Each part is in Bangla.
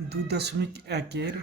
2.1-এর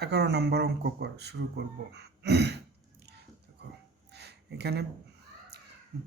11 নম্বর অঙ্ক শুরু করব। দেখো, এখানে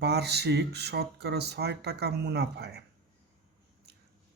বার্ষিক শতকরা 6 টাকা মুনাফায়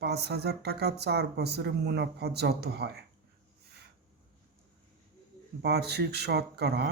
5,000 টাকা 4 বছরে মুনাফা যত হয়, বার্ষিক শতকরা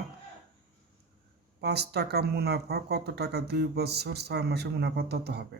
5 টাকা মুনাফা কত টাকা 2 বছর 6 মাসে মুনাফা তত হবে।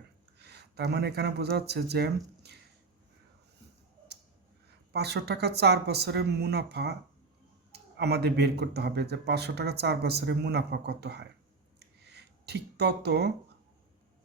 তার মানে এখানে বোঝা যাচ্ছে যে 500 টাকা 4 বছরের মুনাফা আমাদের বের করতে হবে, যে 500 টাকা 4 বছরের মুনাফা কত হয়। ঠিক তত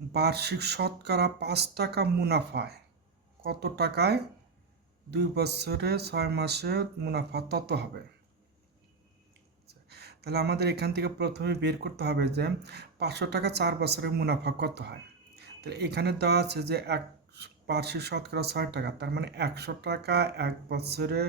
বার্ষিক শতকরা 5 টাকা মুনাফায় কত টাকায় 2 বছরে 6 মাসে মুনাফা তত হবে। তাহলে আমাদের এখান থেকে প্রথমে বের করতে হবে যে 500 টাকা 4 বছরের মুনাফা কত হয়। তাহলে এখানে দেওয়া আছে যে বার্ষিক শতকরা 6 টাকা, তার মানে 100 টাকা 1 বছরে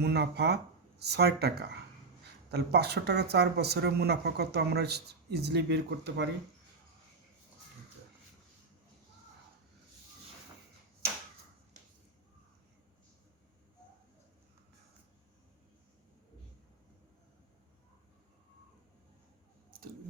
মুনাফা 6 টাকা। তাহলে 500 টাকা 4 বছরের মুনাফা কত আমরা ইজিলি বের করতে পারি।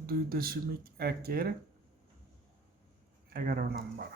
দুই 2.1-এর 11 নম্বর।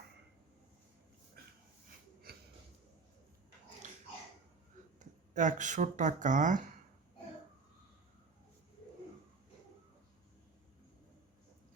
100 টাকা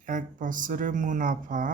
1 বছরে মুনাফা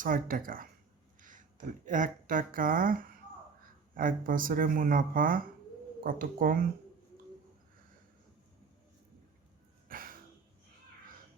6 টাকা। তাহলে 1 টাকা 1 বছরে মুনাফা কত কম,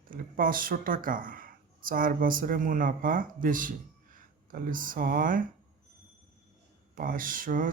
তাহলে 500 টাকা 4 বছরে মুনাফা বেশি। তাহলে 6 500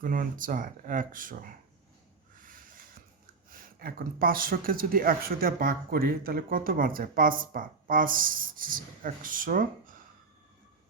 গুণন 4 100। এখন 500-কে যদি 100 দিয়ে ভাগ করি তাহলে কতবার যায়? 5 বার। 5 100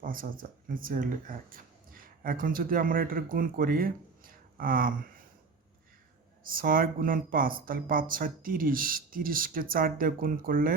5000 নিচে হলো 1। এখন যদি আমরা এটার গুণ করি 6 গুণন 5, তাহলে 5 6 30। 30-কে 4 দিয়ে গুণ করলে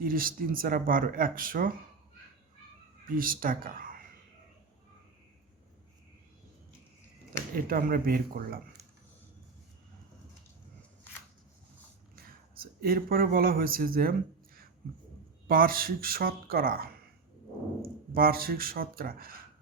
30 3 4 12 120 টাকা। এটা আমরা বের করলাম। এরপরে বলা হয়েছে যে বার্ষিক শতকরা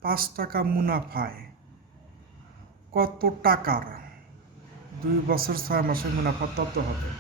5 টাকা মুনাফায় কত টাকার 2 বছর 6 মাসের মুনাফা তত হবে।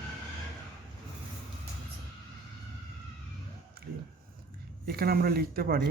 এখানে আমরা লিখতে পারি,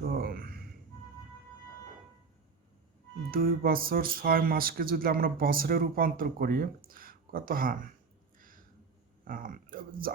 তো 2 বছর 6 মাসকে যদি আমরা বছরে রূপান্তর করি কত হয়?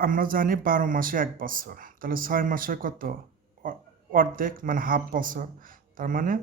আমরা জানি 12 মাসে 1 বছর, তাহলে 6 মাসে কত? অর্ধেক, মানে হাফ বছর। তার মানে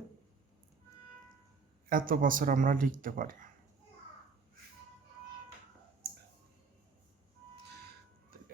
এত বছর আমরা লিখতে পারি।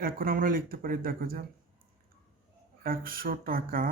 এখন আমরা লিখতে পারি, দেখো যে 100 টাকা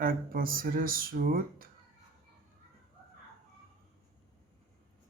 1 বছরের সুদ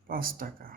5 টাকা।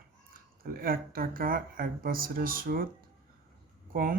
তাহলে 1 টাকা 1 বছরের সুদ কম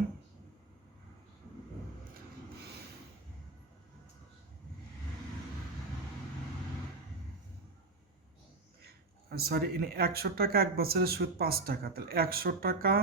সরি 100 টাকা 1 বছরের সুদ 5 টাকা। তাহলে 100 টাকা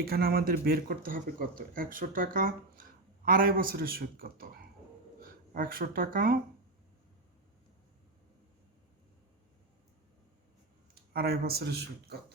এখানে আমাদের বের করতে হবে কত? 100 টাকা 2.5 বছরের সুদ কত? 100 টাকা 2.5 বছরের সুদ কত?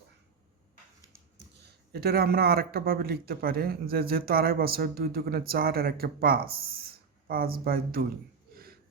এটারে আমরা আরেকটা ভাবে লিখতে পারি, যে যেহেতু 2.5 বছর, 2 দুগুণে 4 আর 1 5, 5/2।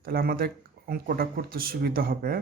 তাহলে আমাদের অঙ্কটা করতে সুবিধা হবে।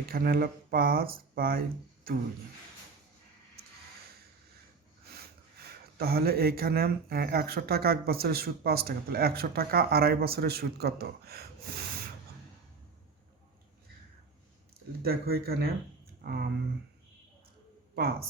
এখানে হলো 5/2। তাহলে এইখানে 100 টাকা 1 বছরের সুদ 5 টাকা, তাহলে 100 টাকা 2.5 বছরের সুদ কত? দেখো এখানে 5।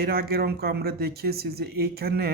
এর আগের অঙ্ক আমরা দেখিয়েছি যে এইখানে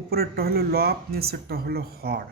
উপরেরটা হলো লব, নিচেরটা হলো হর।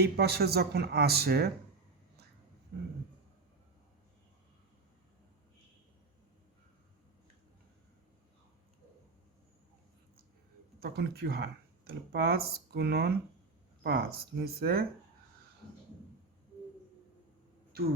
এই পাশে যখন আসে তখন কি হয়? তাহলে 5 গুণন 5 নিচে 2,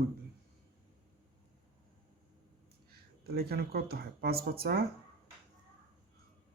তাহলে এখানে কত হয়? 5 5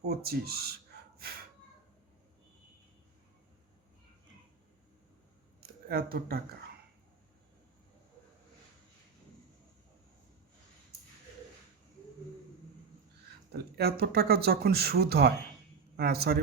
25, এত টাকা। তাহলে এত টাকা যখন সুদ হয়, সরি,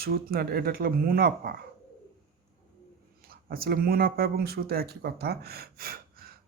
সুদ না, এটা হলো মুনাফা। আসলে মুনাফা এবং সুদ একই কথা।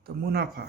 তো মুনাফা,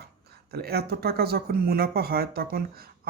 তাহলে এত টাকা যখন মুনাফা হয় তখন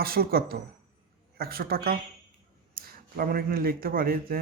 আসল কত? 100 টাকা। তাহলে আমরা এখানে লিখতে পারি যে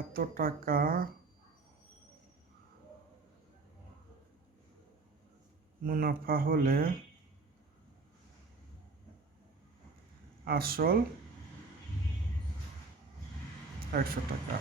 এত টাকা মুনাফা হলে আসল 100 টাকা।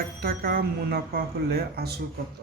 1 টাকা মুনাফা হলে আসল কত?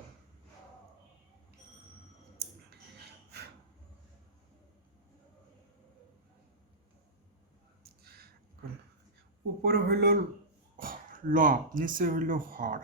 উপরে হইল লব, নিচে হইল হর।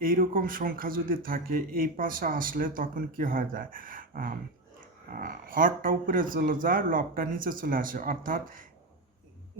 এইরকম সংখ্যা যদি থাকে এই পাশে আসলে তখন কি হয়ে যায়? হরটা উপরে চলে যায়, লবটা নিচে চলে আসে, অর্থাৎ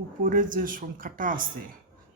উপরে যে সংখ্যাটা আছে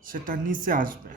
সেটা নিচে আসবে,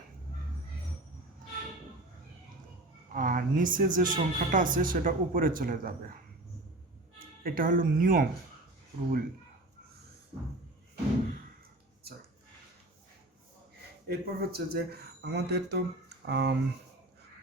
আর নিচে যে সংখ্যাটা আছে সেটা উপরে চলে যাবে। এটা হলো নিয়ম, রুল। এরপর হচ্ছে যে আমাদের তো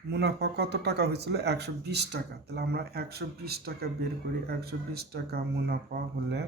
মুনাফা কত টাকা হয়েছিল? 120 টাকা। তাহলে আমরা 120 টাকা বের করি। 120 টাকা মুনাফা হলে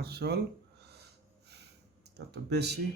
আসল তত বেশি,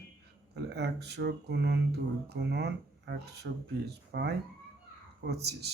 তাহলে 100 গুণন 2 গুণন 120/25।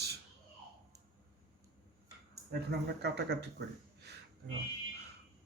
এখন আমরা কাটাকাটি করি।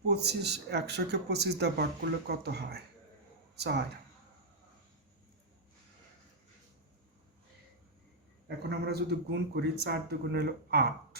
25, 100কে 25 দিয়ে ভাগ করলে কত হয়? 4। এখন আমরা যদি গুণ করি, 4 দুগুণ হলো 8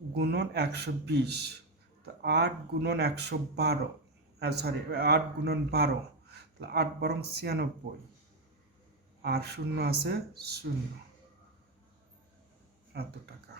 গুণন 120, তো 8 গুণন 112, সরি 8 গুণন 12, তাহলে 8 বরং 96, আর শূন্য আছে 0, এত টাকা।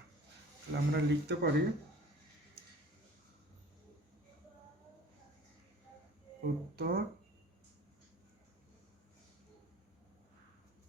তাহলে আমরা লিখতে পারি উত্তর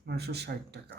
960 টাকা।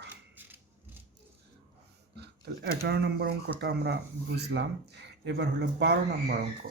তাহলে 11 নম্বর অঙ্কটা আমরা বুঝলাম। এবার হলো 12 নম্বর অঙ্ক।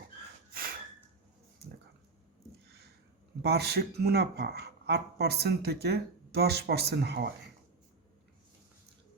বার্ষিক মুনাফা 8% থেকে 10% হয়।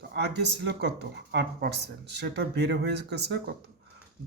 তো আগে ছিল কত? 8%, সেটা বেড়ে হয়ে গেছে কত?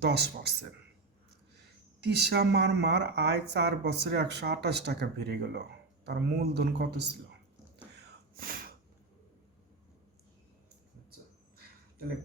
10%। তিশা মারমার আয় 4 বছরে 128 টাকা বেড়ে গেল, তার মূলধন কত ছিল? তাহলে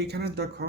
এইখানে দেখো,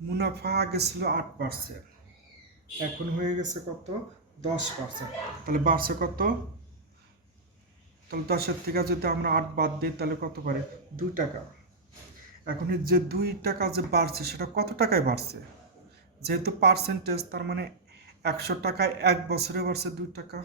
মুনাফা আগে ছিল 8%, এখন হয়ে গেছে কত? 10%। তাহলে বাড়ছে কত? তাহলে 10-এর থেকে যদি আমরা 8 বাদ দিই তাহলে কত পারে? 2 টাকা। এখন যে 2 টাকা যে বাড়ছে সেটা কত টাকায় বাড়ছে? যেহেতু পার্সেন্টেজ, তার মানে 100 টাকায় 1 বছরে বাড়ছে 2 টাকা।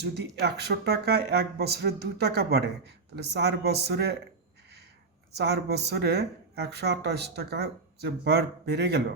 যদি 100 টাকায় 1 বছরে 2 টাকা বাড়ে, তাহলে 4 বছরে 128 টাকা যে বেড়ে গেল,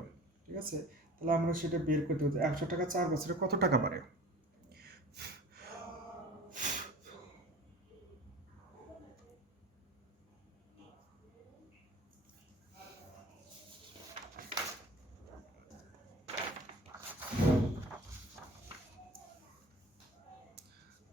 ঠিক আছে? তাহলে আমরা সেটা বের করতে হতো 100 টাকা 4 বছরে কত টাকা বাড়ে।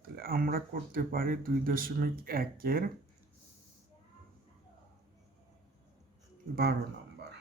তাহলে আমরা করতে পারি 2.1-এর 12 নম্বর।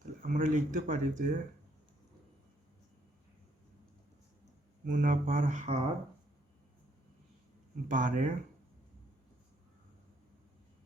তাহলে আমরা লিখতে পারি যে মুনাফার হার বাড়ে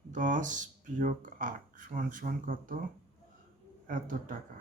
10-8 সমান কত? এত টাকা।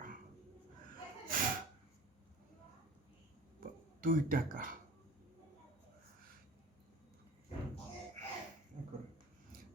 2 টাকা।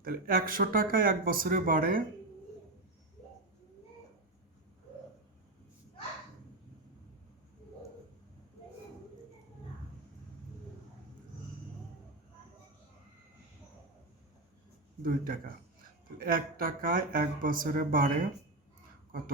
তাহলে 100 টাকা 1 বছরে বাড়ে 2 টাকা। 1 টাকায় 1 বছরে বাড়ে কত?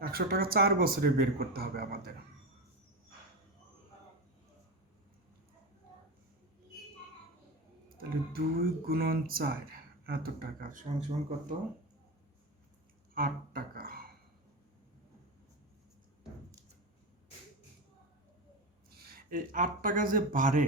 100 টাকা 4 বছরে বের করতে হবে আমাদের। তাহলে 2 × 4 এত টাকা সমান সমান কত? 8 টাকা। এই 8 টাকা যে বাড়ে,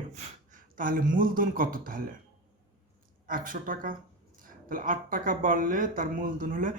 তাহলে মূলধন কত? তাহলে 100 টাকা। তাহলে 8 টাকা বাড়লে তার মূলধন হলে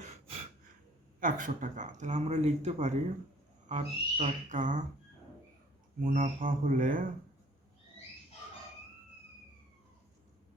100 টাকা। তাহলে আমরা লিখতে পারি 8 টাকা মুনাফা হলে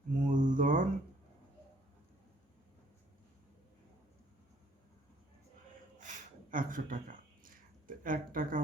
মূলধন 100 টাকা। 1 টাকা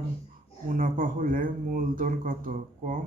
মুনাফা হলে মূলধন কত? কম।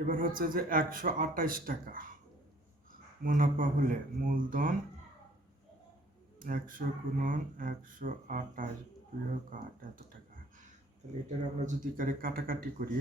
এবার হচ্ছে যে 128 টাকা মুনাফা হলে মূলধন 100 × 128 বিয়োগ 8 এত টাকা। তাহলে এটার আমরা যদি কাটাকাটি করি,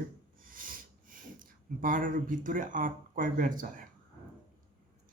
12-এর ভিতরে 8 কয়বার যায়?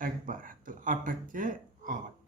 একবার। তাহলে 8 8।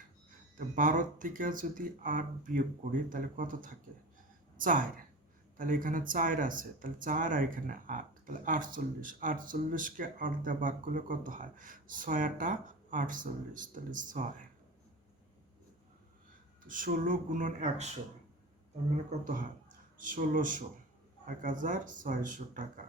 তো 12 থেকে যদি 8 বিয়োগ করি তাহলে কত থাকে? 4। তাহলে এখানে 4 আছে, তাহলে 4 আর এখানে 8, তাহলে 48। 48কে 8 দিয়ে ভাগ করলে কত হয়? 6 48, তাহলে 6। 16 × 100 তার মানে কত হয়? 1600, 1600 টাকা।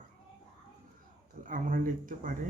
তাহলে আমরা লিখতে পারি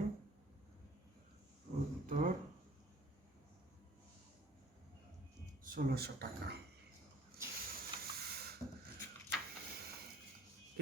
উত্তর 1600 টাকা।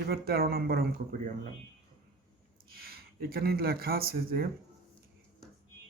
এবার 13 নম্বর অঙ্ক করি আমরা। এখানে লেখা আছে যে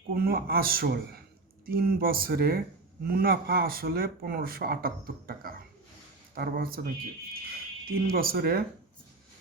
কোনো আসল 3 বছরে মুনাফা আসলে 1578 টাকা। তার বলছে নাকি 3 বছরে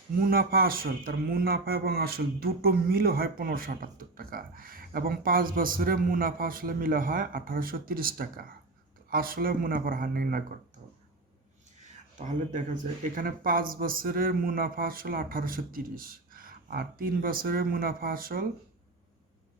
মুনাফা আসল, তার মুনাফা এবং আসল দুটো মিলে হয় 1578 টাকা, এবং 5 বছরে মুনাফা আসলে মিলে হয় 1830 টাকা। আসলে মুনাফার হার নির্ণয় করতে হবে। তাহলে দেখা যায় এখানে 5 বছরের মুনাফা আসল 1830 আর 3 বছরের মুনাফা আসল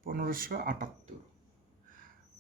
1578।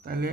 তাহলে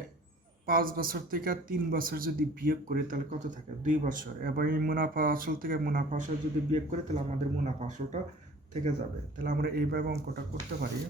5 বছর থেকে 3 বছর যদি বিয়োগ করি তাহলে কত থাকে? 2 বছর। এবং এই মুনাফা আসল থেকে মুনাফা আসল যদি বিয়োগ করি তাহলে আমাদের মুনাফা আসলটা থেকে যাবে। তাহলে আমরা এইভাবে অঙ্কটা করতে পারি।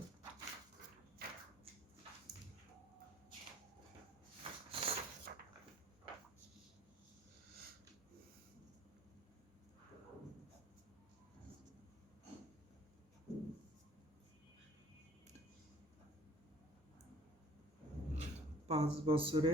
পাঁচ বছরে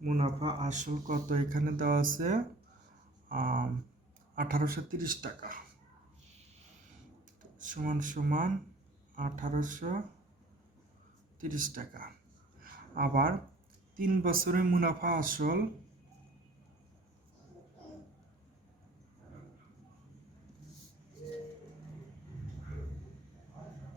মুনাফা আসল কত? এখানে দেওয়া আছে 1830 টাকা সমান সমান 1830 টাকা। আবার 3 বছরের মুনাফা আসল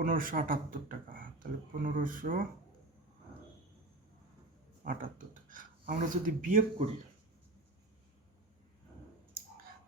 1578 টাকা। তাহলে 1578 টাকা। আমরা যদি বিয়োগ করি,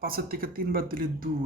5-এর থেকে 3 বাদ দিলে 2,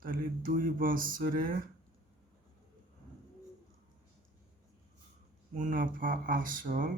তাহলে 2 বছরে মুনাফা আসল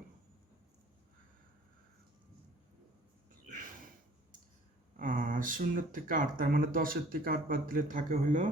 0 থেকে 8, তার মানে 10-এর থেকে 8 বাদ দিলে থাকে হলো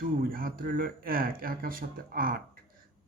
2, হাত রইল 1, 1 আর সাথে 8।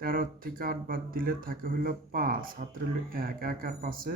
13 থেকে 8 বাদ দিলে থাকে হলো 5, হাত রইল 1, 1 আর 5-এ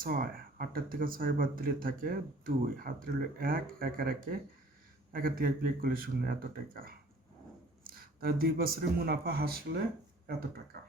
6, 8 থেকে 6 বাদ দিলে থাকে 2, হাত রইল 1, 1 আর 1-এ 1 থেকে বিয়োগ করলে 0, এত টাকা। তাহলে 2 বছরের মুনাফা আসলে এত টাকা।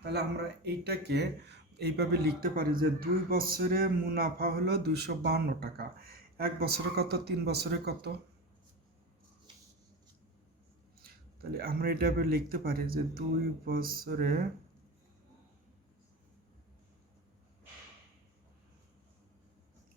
তাহলে আমরা এইটাকে এইভাবে লিখতে পারি যে 2 বছরে মুনাফা হলো 252 টাকা, 1 বছরে কত, 3 বছরে কত? তাহলে আমরা এটা লিখতে পারি যে 2 বছরে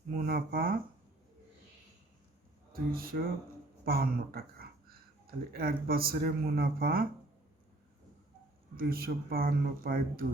মুনাফা 252 টাকা। তাহলে 1 বছরে মুনাফা 252/2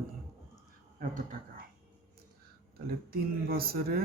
এত টাকা। তাহলে 3 বছরে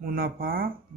মুনাফা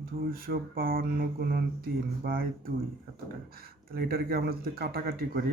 252 × 3/2 এত টাকা। তাহলে এটাকে আমরা যদি কাটাকাটি করি,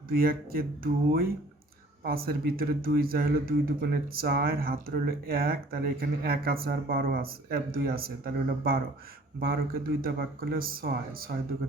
2 × 1 = 2, 5-এর ভিতরে 2 যায় হলো 2 × 2 = 4, হাতের হলো 1, তাহলে এখানে 1 আছে আর 12 আছে, 2 আছে, তাহলে হলো 12। 12কে 2 দিয়ে ভাগ করলে 6, 6 × 2 =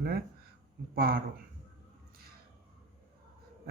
12।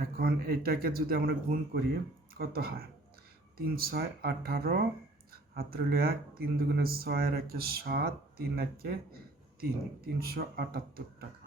এখন এটাকে যদি আমরা গুণ করি কত হয়? 3 × 6 = 18, হাতের হলো 1, 3 × 2 = 6, আর 1 = 7, 3 × 1 = 3, 378 টাকা।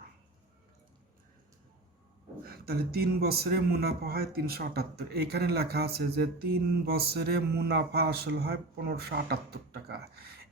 তাহলে 3 বছরে মুনাফা হয় 378। এইখানে লেখা আছে যে 3 বছরে মুনাফা আসল হয় 1578 টাকা।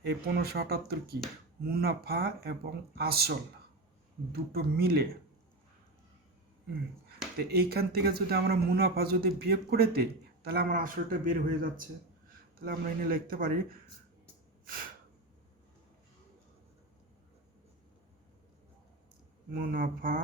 এই 1578 কি? মুনাফা এবং আসল দুটো মিলে। তো এইখান থেকে যদি আমরা মুনাফা যদি বিয়োগ করে দিই, তাহলে আমার আসলটা বের হয়ে যাচ্ছে। তাহলে আমরা এনে লিখতে পারি মুনাফা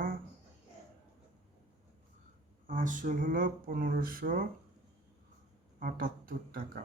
আসল হলো 1578 টাকা।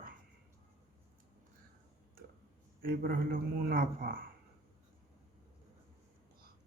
এইবার হলো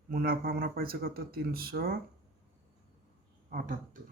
মুনাফা আমরা পাইছি কত? 378।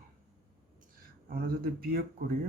আমরা যদি বিয়োগ করি,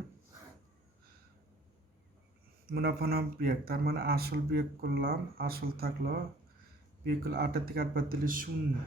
মুনাফা নাম বিয়োগ, তার মানে আসল বিয়োগ করলাম, আসল থাকলো, বিয়োগ করলে 8-এর থেকে 8 বাদ দিলে 0,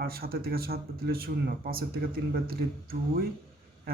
আর 7-এর থেকে 7 বাদ দিলে 0, 5-এর থেকে 3 বাদ দিলে 2,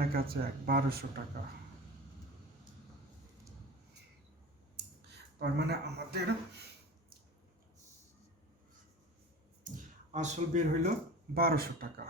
1 আছে 1, 1200 টাকা। তার মানে আমাদের আসল বের হইল 1200 টাকা।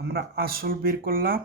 আমরা আসল বের করলাম,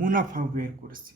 মুনাফাও বের করেছি।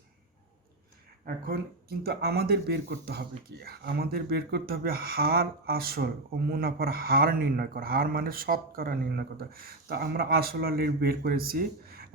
এখন কিন্তু আমাদের বের করতে হবে কি? আমাদের বের করতে হবে হার, আসল ও মুনাফার হার নির্ণয় করা। হার মানে শতকরা নির্ণয় করতে হবে। তো আমরা আসল আর বের করেছি,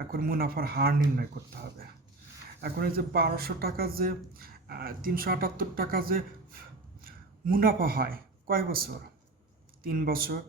এখন মুনাফার হার নির্ণয় করতে হবে। এখন এই যে 1200 টাকা, যে 378 টাকা যে মুনাফা হয় কয় বছর? 3 বছর।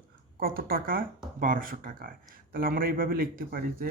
কত টাকায়? 1200 টাকায়। তাহলে আমরা এইভাবে লিখতে পারি যে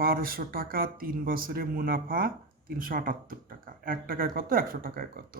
1200 টাকা 3 বছরে মুনাফা 378 টাকা। 1 টাকায় কত? 100 টাকায় কত?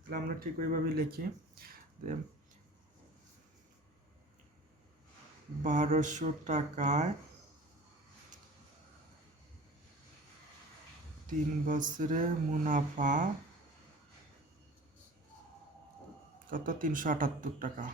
তাহলে আমরা ঠিক ওইভাবে লিখি যে 1200 টাকায় 3 বছরে মুনাফা কত? 378 টাকা।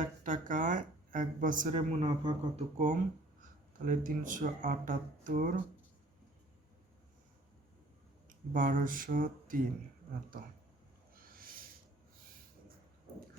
1 টাকায় 1 বছরে মুনাফা কত? কম, তাহলে 378 1203 এত।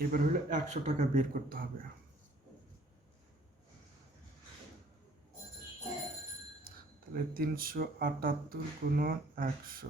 এবার হলো 100 টাকা বের করতে হবে। তাহলে 378 গুণন 100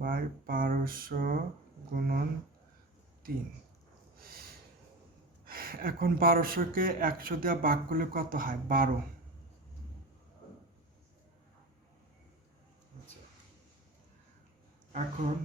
বাই 1200 গুণন 3। এখন 1200-কে 100 দিয়ে ভাগ করলে কত হয়? 12। এখন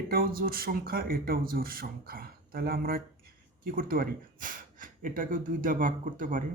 এটাও জোড় সংখ্যা, এটাও জোড় সংখ্যা। তাহলে আমরা কি করতে পারি? এটাকে 2 দিয়ে ভাগ করতে পারি।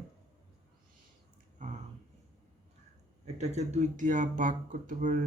এটাকে 2 দিয়ে ভাগ করতে পারি।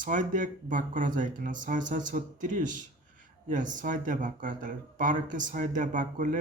6 দিয়ে ভাগ করা যায় কিনা? 6 6 36, 6 দিয়ে ভাগ করা। তাহলে 12-কে 6 দিয়ে ভাগ করলে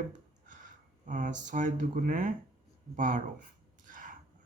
6 দুগুণে 12।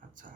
আচ্ছা,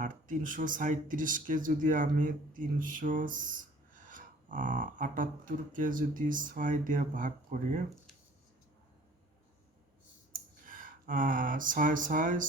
আর 337-কে যদি আমি 378-কে যদি 6 দিয়ে ভাগ করি, 6 6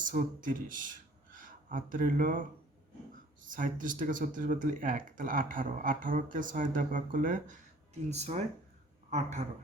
36, আর রইল 37 থেকে 36 বাদ দিলে 1, তাহলে 18। 18-কে 6 দিয়ে ভাগ করলে 3 6 18।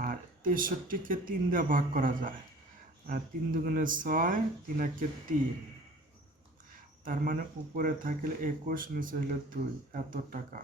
আর 63কে 3 দিয়ে ভাগ করা যায়, 3 দুগুণে 6, 3 একে 3, তার মানে উপরে থাকলে 21, নিচে হলো 2, এত টাকা।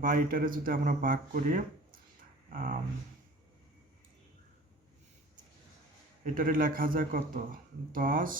বা এটারে যদি আমরা ভাগ করি, এটারে লেখা যায় কত, 10,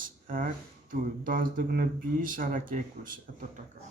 1, 2, 10 দুগুণে 20 আর 1 21, এত টাকা।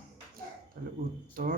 তাহলে উত্তর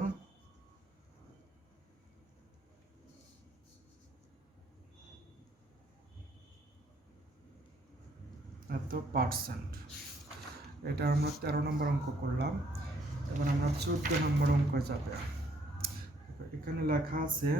এত পার্সেন্ট। এটা আমরা 13 নম্বর অঙ্ক করলাম। এবার আমরা 14 নম্বর অঙ্ক যাবে। এখানে লেখা আছে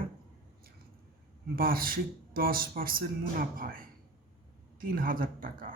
বার্ষিক 10% মুনাফায় 3000 টাকা,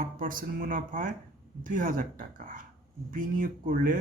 8% মুনাফায় 2000 টাকা বিনিয়োগ করলে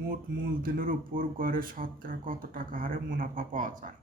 মোট মূলধনের উপর গড়ে শতকরা কত টাকা হারে মুনাফা পাওয়া যায়।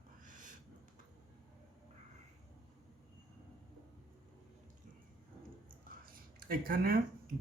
এখানে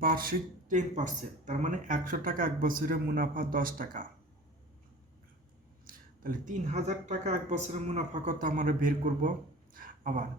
বার্ষিক 10%, তার মানে 100 টাকা এক বছরে মুনাফা 10 টাকা। তাহলে 3000 টাকা এক বছরের মুনাফা কত আমরা বের করব। আবার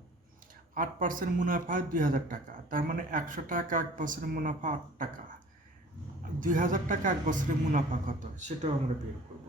8% মুনাফা 2000 টাকা, তার মানে 100 টাকা এক বছরের মুনাফা 8 টাকা। 2000 টাকা এক বছরের মুনাফা কত সেটাও আমরা বের করব।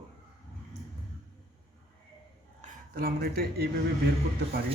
তাহলে আমরা এটা এইভাবে বের করতে পারি।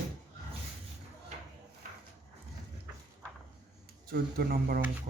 14 নম্বর অঙ্ক।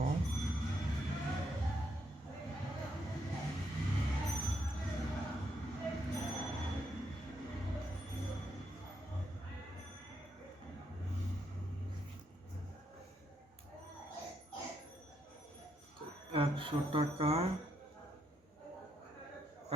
একশো টাকা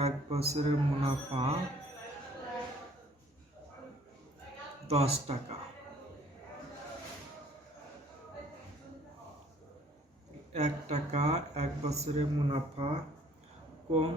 এক বছরের মুনাফা 10 টাকা। 1 টাকা এক বছরের মুনাফা কম।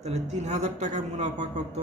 তাহলে 3000 টাকার মুনাফা কত,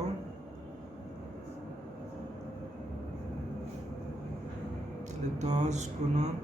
তাহলে 10 গুণন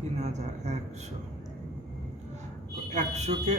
3000, 100। 100কে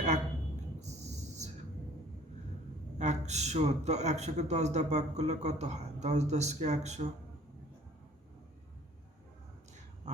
10 দিয়ে ভাগ করলে কত হয়, 10 10কে 100,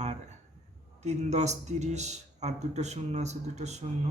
আর 3 10 30, আর দুটো শূন্য আছে, দুটো শূন্য,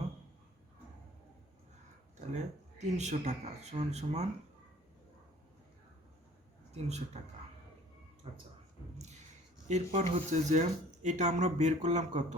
তাহলে 300 টাকা সমান সমান 300 টাকা। আচ্ছা, এরপর হচ্ছে যে এটা আমরা বের করলাম কত,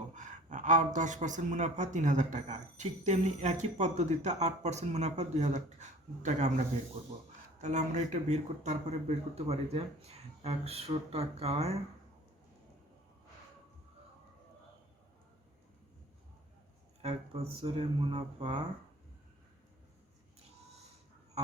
আর 10% মুনাফা 3000 টাকা। ঠিক তেমনি একই পদ্ধতিতে 8% মুনাফা 2000 টাকা আমরা বের করব। তাহলে আমরা এটা তারপরে বের করতে পারি যে 100 টাকায় এক বছরের মুনাফা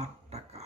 8 টাকা।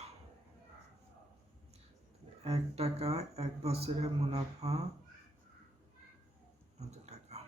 1 টাকা এক বছরের মুনাফা কত টাকা,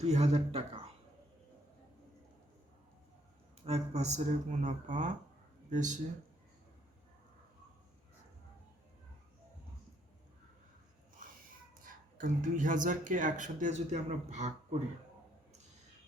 2000 টাকা। এক বছরের মুনাফা বেশি, কারণ 2000কে 100 দিয়ে যদি আমরা ভাগ করি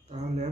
তাহলে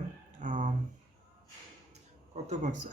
কত পারছে,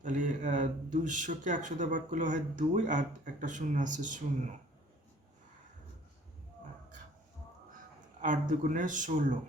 তাহলে 200কে 100 দিয়ে ভাগ করলে হয় 2, আর একটা শূন্য আছে 0, 8 দুগুণে 16,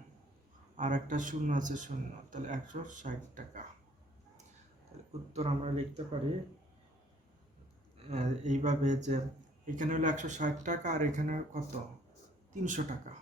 আর একটা শূন্য আছে 0, তাহলে 160 টাকা। তাহলে উত্তর আমরা লিখতে পারি এইভাবে যে এখানে হলো 160 টাকা আর এখানে কত 300 টাকা।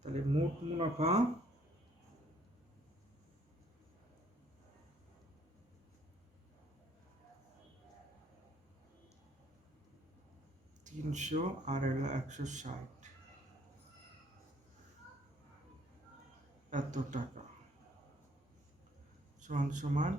তাহলে মোট মুনাফা 300 আর হলো 160, এত টাকা সমান সমান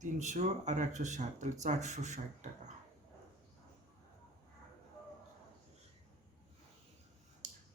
300 আর 160, তাহলে 460 টাকা।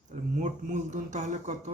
তাহলে মোট মূলধন তাহলে কত,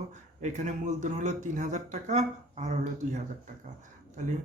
এখানে মূলধন হলো 3000 টাকা আর হলো 2000 টাকা। তাহলে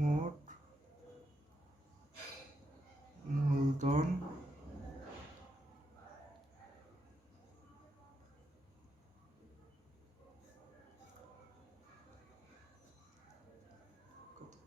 মোট মূলধন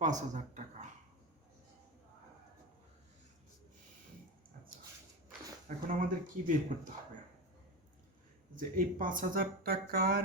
5,000 টাকা। আচ্ছা, এখন আমাদের কি বের করতে হবে, যে এই 5,000 টাকার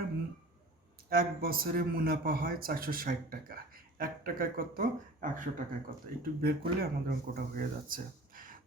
এক বছরে মুনাফা হয় 460 টাকা। 1 টাকায় কত, 100 টাকায় কত, একটু বের করলে আমাদের অঙ্কটা হয়ে যাচ্ছে।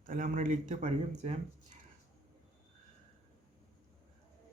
তাহলে আমরা লিখতে পারি যে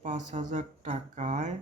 5,000 টাকায়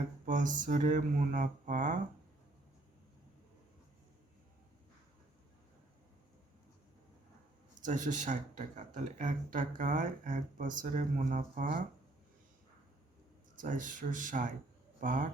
এক বছরে মুনাফা 460 টাকা। তাহলে 1 টাকায় এক বছরে মুনাফা 460 ভাগ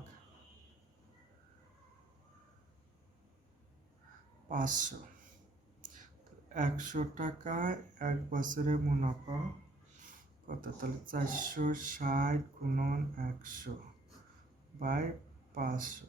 500। 100 টাকায় এক বছরে মুনাফা কত, তাহলে 460 গুণন 100 বাই 500।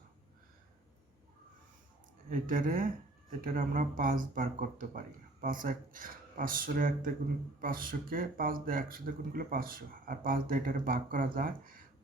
এটারে আমরা 5 বার করতে পারি। 500 1 দিয়ে গুণ, 500কে 5 দিয়ে 100 দিয়ে গুণ করলে 500, আর 5 দিয়ে এটারে ভাগ করা যায়,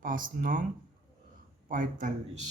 5 নং 45।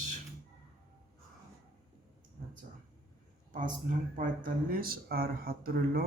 আচ্ছা, 5 নং 45 আর হাতে রইল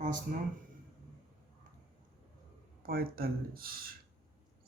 5 নং 45,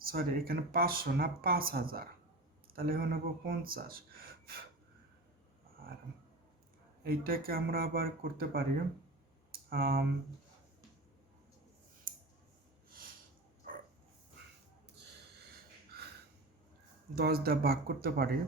সরি এখানে 500 না 5,000, তাহলে হয়ে নেব 50। আর এইটাকে আমরা আবার করতে পারি 10 দিয়ে ভাগ করতে পারি,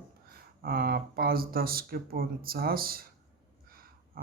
5 10কে 50,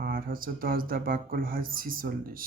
আর হচ্ছে 10 দিয়ে ভাগ করলে হয় 46।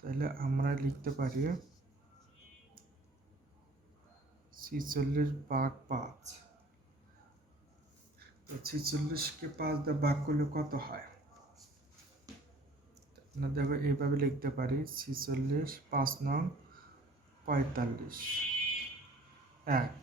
তাহলে আমরা লিখতে পারি 46 ভাগ 5। তো 46কে 5 দিয়ে ভাগ করলে কত হয়, না দেখো এইভাবে লিখতে পারি 46 5 নং 45 1।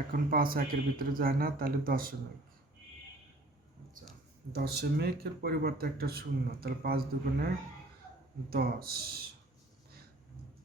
এখন 5 1-এর ভিতরে যায় না, তাহলে দশমিক। আচ্ছা, দশমিকের পরিবর্তে একটা শূন্য, তাহলে 5 দুগুণে 10।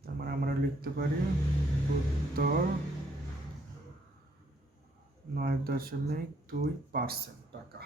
তার মানে আমরা লিখতে পারি উত্তর 9.2% টাকা।